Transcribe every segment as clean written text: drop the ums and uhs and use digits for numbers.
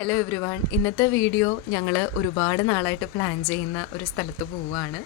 Hello every one. ഇന്നത്തെ video ഞങ്ങൾ ഒരുപാട് നാളായിട്ട് പ്ലാൻ ചെയ്യുന്ന ഒരു സ്ഥലത്ത് പോവുകയാണ്.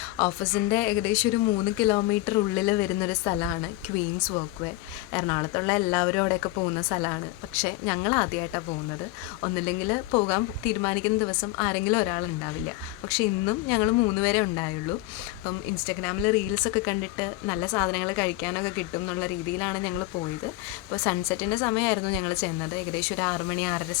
ഓഫീസിൻ്റെ ഏകദേശം ഒരു 3 കിലോമീറ്റർ ഉള്ളിൽ വരുന്നൊരു സ്ഥലമാണ് ക്വീൻസ് വർക്ക് വേ. എറണാകുളത്തുള്ള എല്ലാവരും അവിടെയൊക്കെ പോകുന്ന സ്ഥലമാണ്. പക്ഷേ ഞങ്ങൾ ആദ്യമായിട്ടാണ് പോകുന്നത്. ഒന്നില്ലെങ്കിൽ പോകാൻ തീരുമാനിക്കുന്ന ദിവസം ആരെങ്കിലും ഒരാളുണ്ടാവില്ല. പക്ഷേ ഇന്നും ഞങ്ങൾ 3 പേരെ ഉണ്ടായുള്ളൂ. അപ്പം ഇൻസ്റ്റാഗ്രാമിൽ റീൽസൊക്കെ കണ്ടിട്ട് നല്ല സാധനങ്ങൾ കഴിക്കാനൊക്കെ കിട്ടും എന്നുള്ള രീതിയിലാണ് ഞങ്ങൾ പോയത്. അപ്പോൾ സൺസെറ്റിൻ്റെ സമയമായിരുന്നു ഞങ്ങൾ ചെന്നത്. ഏകദേശം ഒരു 6 മണി 6:30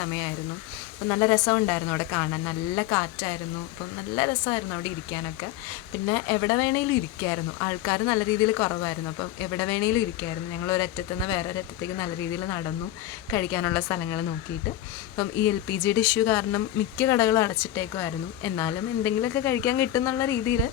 സമയമായിരുന്നു. അപ്പം നല്ല രസമുണ്ടായിരുന്നു അവിടെ കാണാൻ. നല്ല കാറ്റായിരുന്നു. അപ്പം നല്ല രസമായിരുന്നു അവിടെ ഇരിക്കാനൊക്കെ. പിന്നെ എവിടെ വേണമെങ്കിലും ഇരിക്കായിരുന്നു. ആൾക്കാർ നല്ല രീതിയിൽ കുറവായിരുന്നു. അപ്പം എവിടെ വേണമെങ്കിലും ഇരിക്കായിരുന്നു. ഞങ്ങൾ ഒരറ്റത്തു നിന്ന് വേറൊരറ്റത്തേക്ക് നല്ല രീതിയിൽ നടന്നു കഴിക്കാനുള്ള സ്ഥലങ്ങൾ നോക്കിയിട്ട്. അപ്പം ഈ LPG ഇഷ്യൂ കാരണം മിക്ക കടകളും അടച്ചിട്ടേക്കുമായിരുന്നു. എന്നാലും എന്തെങ്കിലുമൊക്കെ കഴിക്കാൻ കിട്ടുമെന്നുള്ള രീതിയിൽ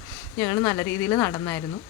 ഞങ്ങൾ നല്ല രീതിയിൽ നടന്നായിരുന്നു.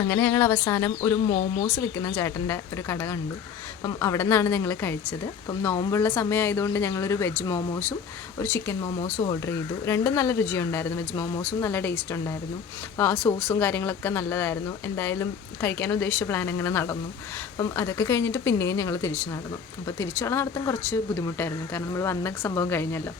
അങ്ങനെ ഞങ്ങൾ അവസാനം ഒരു മോമോസ് വിൽക്കുന്ന ചേട്ടൻ്റെ ഒരു കട കണ്ടു. അപ്പം അവിടെ നിന്നാണ് ഞങ്ങൾ കഴിച്ചത്. അപ്പം നോമ്പുള്ള സമയമായതുകൊണ്ട് ഞങ്ങളൊരു വെജ് മോമോസും ഒരു ചിക്കൻ മോമോസും ഓർഡർ ചെയ്തു. രണ്ടും നല്ല രുചിയുണ്ടായിരുന്നു. വെജ് മോമോസും നല്ല ടേസ്റ്റ് ഉണ്ടായിരുന്നു. അപ്പോൾ ആ സോസും കാര്യങ്ങളൊക്കെ നല്ലതായിരുന്നു. എന്തായാലും കഴിക്കാൻ ഉദ്ദേശിച്ച പ്ലാൻ അങ്ങനെ നടന്നു. അപ്പം അതൊക്കെ കഴിഞ്ഞിട്ട് പിന്നെയും ഞങ്ങൾ തിരിച്ചു നടന്നു. അപ്പോൾ തിരിച്ചുള്ള നടത്തം കുറച്ച് ബുദ്ധിമുട്ടായിരുന്നു. കാരണം നമ്മൾ വന്ന സംഭവം കഴിഞ്ഞല്ലോ.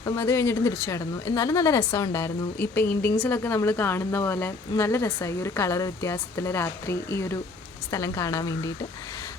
അപ്പം അത് കഴിഞ്ഞിട്ടും തിരിച്ചു കടന്നു. എന്നാലും നല്ല രസമുണ്ടായിരുന്നു. ഈ പെയിൻറ്റിങ്സിലൊക്കെ നമ്മൾ കാണുന്ന പോലെ നല്ല രസമായി. ഒരു കളർ വ്യത്യാസത്തിൽ രാത്രി ഈ ഒരു സ്ഥലം കാണാൻ വേണ്ടിയിട്ട്.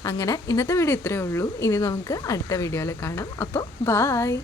അങ്ങനെ ഇന്നത്തെ വീഡിയോ ഇത്രയേ ഉള്ളൂ. ഇനി നമുക്ക് അടുത്ത വീഡിയോയിൽ കാണാം. അപ്പോൾ ബായ്.